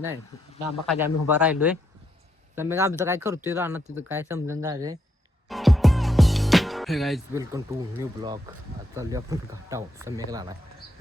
नाही लांबा खाली आम्ही उभा राहिलोय तर मग आमचं काय करतोय राहणार तिथं काय समजून झालंय. Hey guys welcome to new blog. आता चालली आपण घाटाव सम्यक राहणार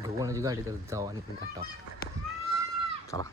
भगवानाची गाडी तर जाऊ आणि पण घाटाव. चला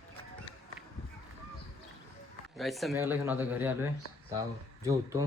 गाईज सम्यकला घेऊन आता घरी आलोय. जाऊ जेवतो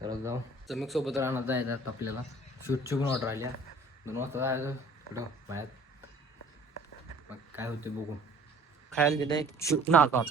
तर जाऊ सम्यक सोबत राहणार जायचं आपल्याला. शूटची पण ऑर्डर आल्या 2 वाजता जायचं कुठं बाहेर. मग काय होते बघू. खायला दिलंय शूट ना आता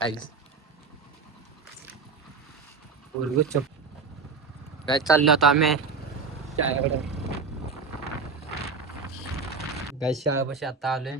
गाईज काय चाललं आता आम्ही काय शाळापाशी आता आलोय.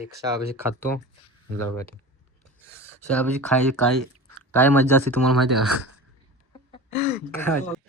एक शाळापाशी खातो जाऊ. शाळापाशी खाय काय काय मज्जा असते तुम्हाला माहिती आहे का?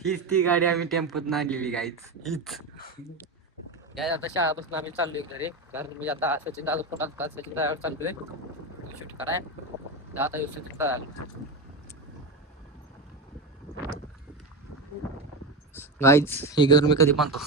हीच ती गाडी आम्ही टेम्पोत आणलेली गाईच हीच. काय आता शाळापासून आम्ही चाललोय घरी. कारण मी आता सचिन दादा पोटात सचिन दादा चाललोय शूट कराय. आता शूट करायला गाईज हे घर मी कधी बांधतो.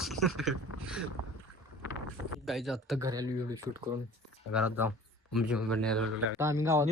गाईज आत्ता घरी आलो व्हिडिओ शूट करून घरात जाऊ. आम्ही गावात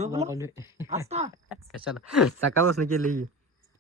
कशाला सकाळपासून केली.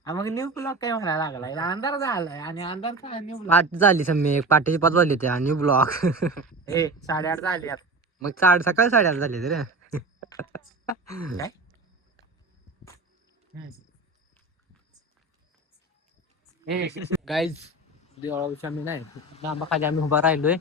मग न्यू ब्लॉग काय म्हणायला लागलाय. अंधार झालाय आणि अंधार काय न्यू पाठ झाली सम्मी पाठीची 5 वाजली त्या न्यू ब्लॉग. 8:30 झाली मग सकाळी 8:30 झाली रे. काय गाईज देवळाविषयी आम्ही नाही लांबा खाली आम्ही उभा राहिलोय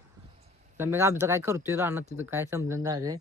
तर मग आमचं काय करतोय राहणार तिथं काय समजून झालंय.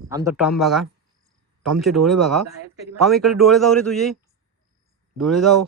आमचा टॉम बघा. टॉमचे डोळे बघा. टॉम इकडे डोळे जाऊ रे तुझे डोळे जाऊ.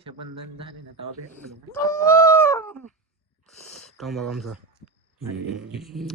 टॉम बघा आमचा.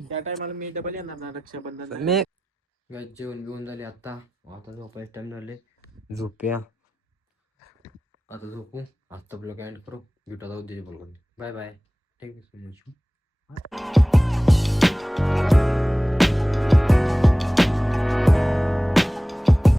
त्या टायमाला मी डबल येणार ना रक्षाबंधन. मी जेवण घेऊन झाले आता. आता झोपायचं टाइम झाले. झोपूया आता झोपू. आता ब्लॉग एंड करू. भेटू आता उद्याच्या ब्लॉगमध्ये. Bye bye. Thank you so much.